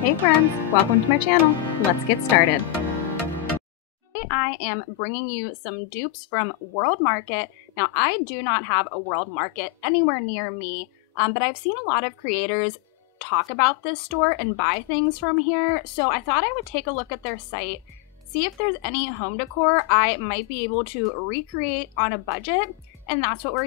Hey friends, welcome to my channel. Let's get started. Today I am bringing you some dupes from World Market. Now I do not have a World Market anywhere near me, but I've seen a lot of creators talk about this store and buy things from here, so I thought I would take a look at their site, see if there's any home decor I might be able to recreate on a budget, and that's what we're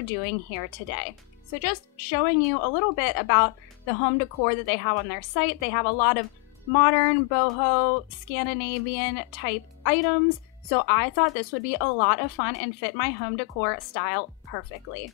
doing here today. So just showing you a little bit about the home decor that they have on their site. They have a lot of modern, boho, Scandinavian type items, so I thought this would be a lot of fun and fit my home decor style perfectly.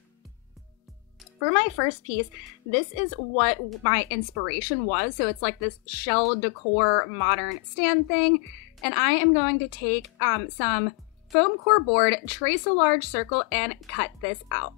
For my first piece, this is what my inspiration was. So it's like this shell decor modern stand thing, and I am going to take some foam core board, trace a large circle, and cut this out.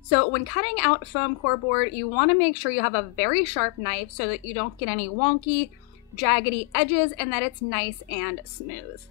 So when cutting out foam core board, you want to make sure you have a very sharp knife so that you don't get any wonky, jaggedy edges and that it's nice and smooth.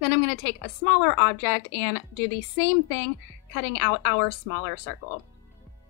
Then I'm going to take a smaller object and do the same thing, cutting out our smaller circle.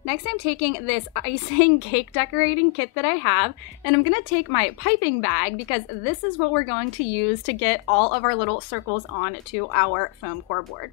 Next, I'm taking this icing cake decorating kit that I have, and I'm going to take my piping bag because this is what we're going to use to get all of our little circles onto our foam core board.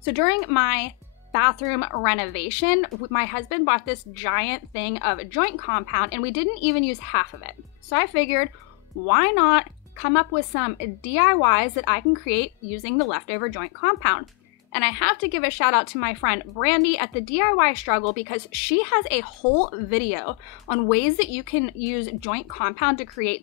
So during my bathroom renovation, my husband bought this giant thing of joint compound and we didn't even use half of it. So I figured, why not come up with some DIYs that I can create using the leftover joint compound? And I have to give a shout out to my friend Brandy at the DIY Struggle because she has a whole video on ways that you can use joint compound to create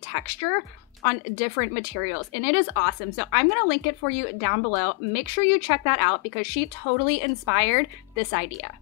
texture on different materials, and it is awesome. So I'm gonna link it for you down below. Make sure you check that out because she totally inspired this idea.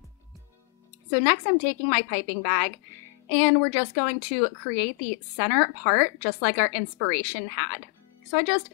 So next I'm taking my piping bag and we're just going to create the center part just like our inspiration had. So I just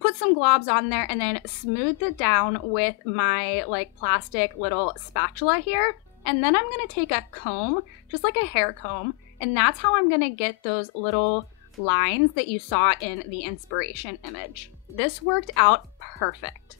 put some globs on there and then smoothed it down with my like plastic little spatula here. And then I'm gonna take a comb, just like a hair comb, and that's how I'm gonna get those little lines that you saw in the inspiration image. This worked out perfect.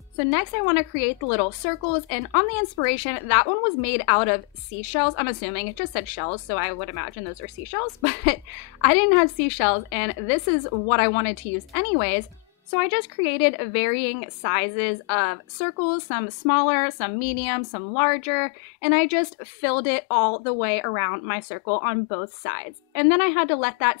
So next I want to create the little circles, and on the inspiration, that one was made out of seashells. I'm assuming it just said shells, so I would imagine those are seashells, but I didn't have seashells and this is what I wanted to use anyways. So I just created varying sizes of circles, some smaller, some medium, some larger, and I just filled it all the way around my circle on both sides. And then I had to let that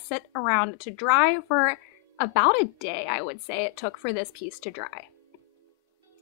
sit around to dry for about a day, I would say it took for this piece to dry.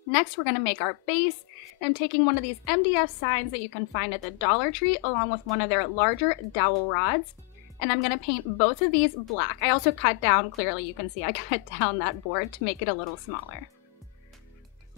Next, we're going to make our base. I'm taking one of these MDF signs that you can find at the Dollar Tree along with one of their larger dowel rods. And I'm going to paint both of these black. I also cut down, clearly you can see I cut down that board to make it a little smaller.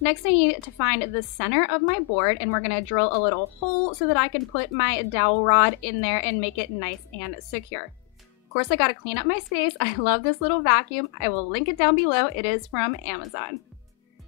Next I need to find the center of my board and we're going to drill a little hole so that I can put my dowel rod in there and make it nice and secure. Of course I got to clean up my space. I love this little vacuum. I will link it down below. It is from Amazon.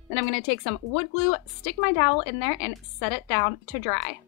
Then I'm going to take some wood glue, stick my dowel in there and set it down to dry.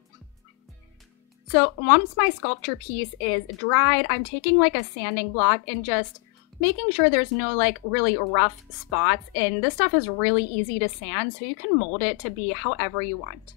So once my sculpture piece is dried, I'm taking like a sanding block and just making sure there's no like really rough spots, and this stuff is really easy to sand so you can mold it to be however you want.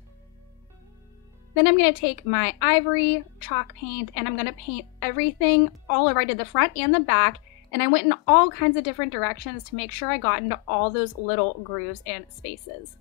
Then I'm going to take my ivory chalk paint and I'm going to paint everything all right at the front and the back, and I went in all kinds of different directions to make sure I got into all those little grooves and spaces.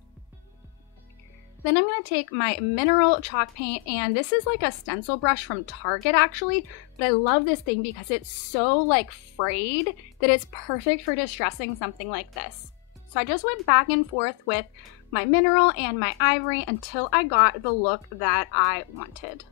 Then I'm going to take my mineral chalk paint, and this is like a stencil brush from Target actually, but I love this thing because it's so like frayed that it's perfect for distressing something like this. So I just went back and forth with my mineral and my ivory until I got the look that I wanted.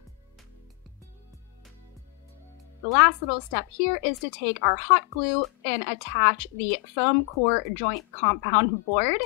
The last little step here is to take our hot glue and attach the foam core joint compound board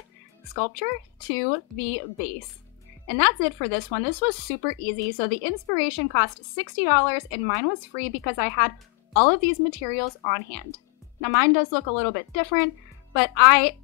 sculpture to the base. And that's it for this one. This was super easy. So the inspiration cost $60 and mine was free because I had all of these materials on hand. Now mine does look a little bit different, but I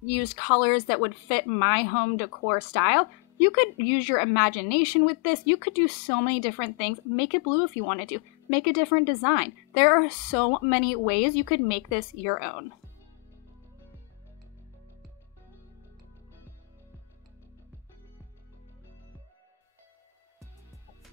used colors that would fit my home decor style. You could use your imagination with this. You could do so many different things. Make it blue if you wanted to. Make a different design. There are so many ways you could make this your own.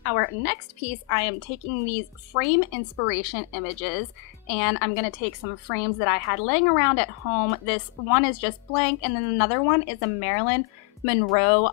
Our next piece, I am taking these frame inspiration images, and I'm gonna take some frames that I had laying around at home. This one is just blank, and then another one is a Marilyn Monroe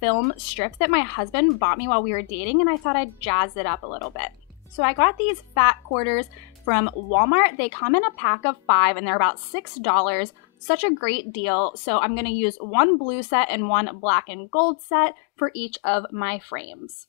film strip that my husband bought me while we were dating, and I thought I'd jazz it up a little bit. So I got these fat quarters from Walmart. They come in a pack of 5 and they're about $6. Such a great deal. So I'm gonna use one blue set and one black and gold set for each of my frames.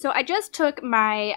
So I just took my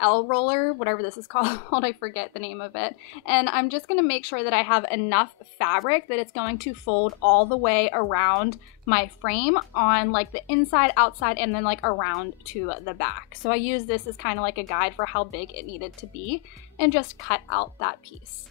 L roller, whatever this is called, I forget the name of it, and I'm just going to make sure that I have enough fabric that it's going to fold all the way around my frame on like the inside, outside, and then like around to the back. So I use this as kind of like a guide for how big it needed to be and just cut out that piece.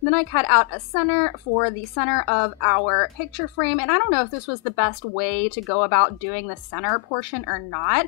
Then I cut out a center for the center of our picture frame, and I don't know if this was the best way to go about doing the center portion or not.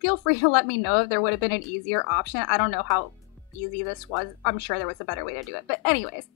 Feel free to let me know if there would have been an easier option. I don't know how easy this was. I'm sure there was a better way to do it. But anyways,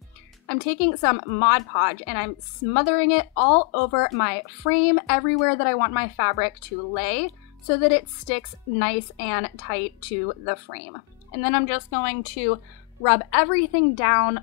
I'm taking some Mod Podge and I'm smothering it all over my frame everywhere that I want my fabric to lay so that it sticks nice and tight to the frame. And then I'm just going to rub everything down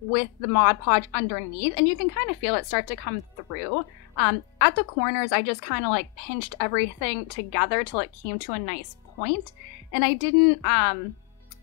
with the Mod Podge underneath, and you can kind of feel it start to come through. At the corners, I just kind of like pinched everything together till it came to a nice point, and I didn't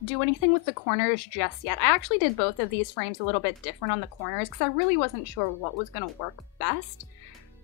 do anything with the corners just yet. I actually did both of these frames a little bit different on the corners because I really wasn't sure what was going to work best.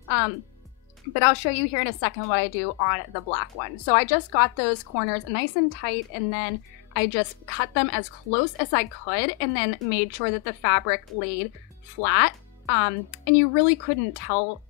But I'll show you here in a second what I do on the black one. So I just got those corners nice and tight, and then I just cut them as close as I could and then made sure that the fabric laid flat. And you really couldn't tell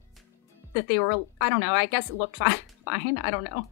that they were, I don't know, I guess it looked fine, I don't know.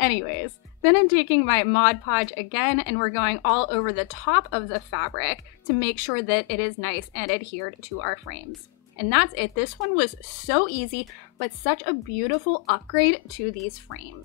Anyways, then I'm taking my Mod Podge again and we're going all over the top of the fabric to make sure that it is nice and adhered to our frames. And that's it. This one was so easy, but such a beautiful upgrade to these frames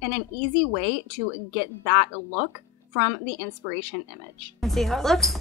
and an easy way to get that look from the inspiration image. And see how it looks?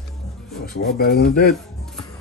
Oh, it's a lot better than it did.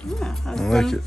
Yeah, I like it.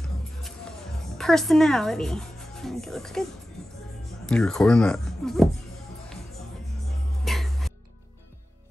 Personality. I think it looks good. You're recording that? Mm-hmm.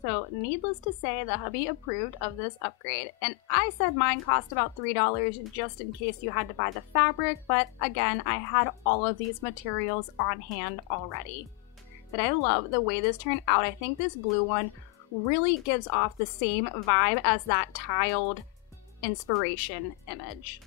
So needless to say, the hubby approved of this upgrade, and I said mine cost about $3 just in case you had to buy the fabric, but again, I had all of these materials on hand already. But I love the way this turned out. I think this blue one really gives off the same vibe as that tiled inspiration image.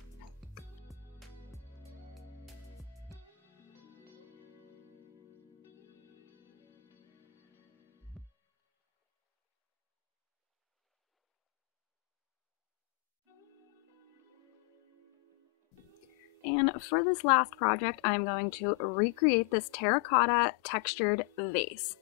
And for this last project, I'm going to recreate this terracotta textured vase.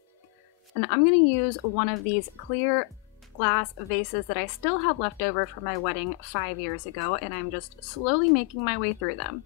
And I'm going to use one of these clear glass vases that I still have left over from my wedding 5 years ago, and I'm just slowly making my way through them.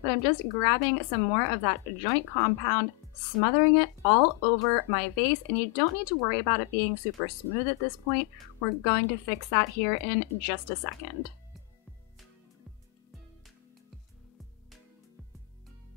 But I'm just grabbing some more of that joint compound, smothering it all over my vase, and you don't need to worry about it being super smooth at this point. We're going to fix that here in just a second.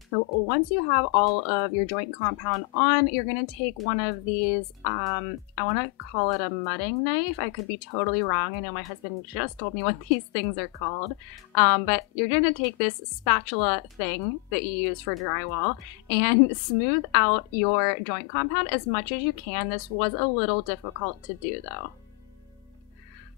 So once you have all of your joint compound on, you're going to take one of these, I want to call it a mudding knife. I could be totally wrong. I know my husband just told me what these things are called. But you're going to take this spatula thing that you use for drywall and smooth out your joint compound as much as you can. This was a little difficult to do though.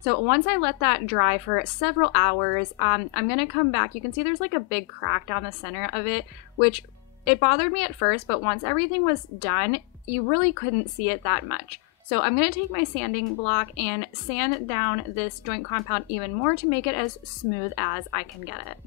So once I let that dry for several hours, I'm going to come back. You can see there's like a big crack down the center of it, which it bothered me at first, but once everything was done, you really couldn't see it that much. So I'm going to take my sanding block and sand down this joint compound even more to make it as smooth as I can get it.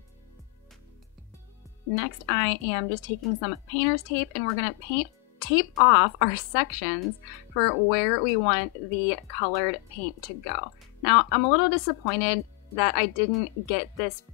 Next, I am just taking some painter's tape and we're going to tape off our sections for where we want the colored paint to go. Now, I'm a little disappointed that I didn't get this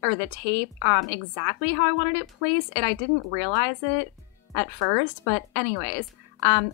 the tape exactly how I wanted it placed, and I didn't realize it at first, but anyways,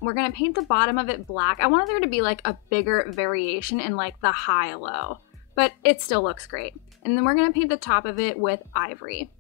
we're gonna paint the bottom of it black. I wanted there to be like a bigger variation in like the high-low, but it still looks great. And then we're gonna paint the top of it with ivory.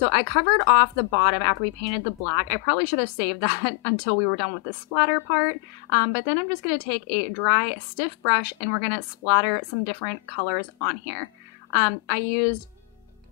So I covered off the bottom after we painted the black. I probably should have saved that until we were done with the splatter part. But then I'm just going to take a dry, stiff brush and we're going to splatter some different colors on here. I used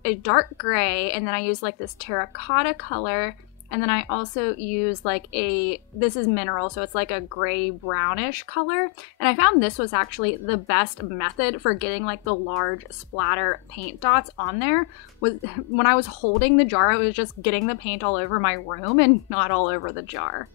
a dark gray, and then I used like this terracotta color. And then I also use like this is mineral, so it's like a gray brownish color. And I found this was actually the best method for getting like the large splatter paint dots on there. When I was holding the jar, I was just getting the paint all over my room and not all over the jar.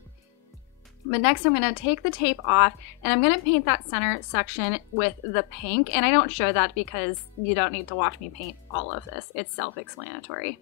But next I'm going to take the tape off and I'm going to paint that center section with the pink. And I don't show that because you don't need to watch me paint all of this. It's self-explanatory.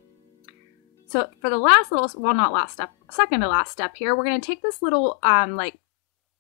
So for the last little, well, not last step, second to last step here, we're going to take this little like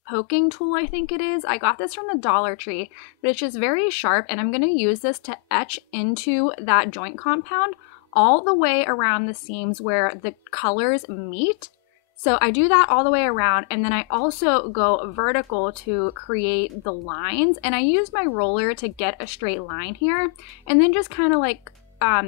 poking tool, I think it is. I got this from the Dollar Tree, but it's just very sharp, and I'm going to use this to etch into that joint compound all the way around the seams where the colors meet. So I do that all the way around, and then I also go vertical to create the lines, and I use my roller to get a straight line here, and then just kind of like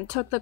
took the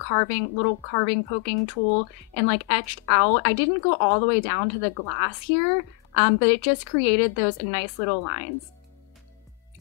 little carving poking tool and like etched out. I didn't go all the way down to the glass here, but it just created those nice little lines.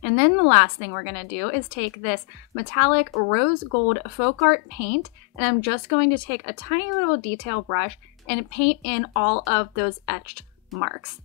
And then the last thing we're gonna do is take this metallic rose gold folk art paint, and I'm just going to take a tiny little detail brush and paint in all of those etched marks.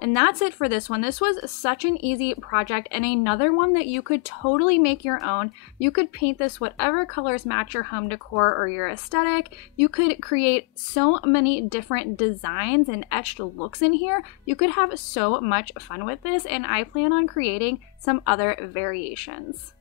And that's it for this one. This was such an easy project, and another one that you could totally make your own. You could paint this whatever colors match your home decor or your aesthetic. You could create so many different designs and etched looks in here. You could have so much fun with this, and I plan on creating some other variations.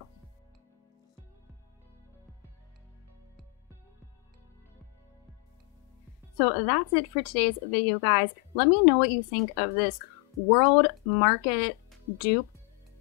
So that's it for today's video, guys. Let me know what you think of this World Market dupe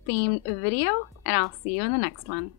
themed video, and I'll see you in the next one.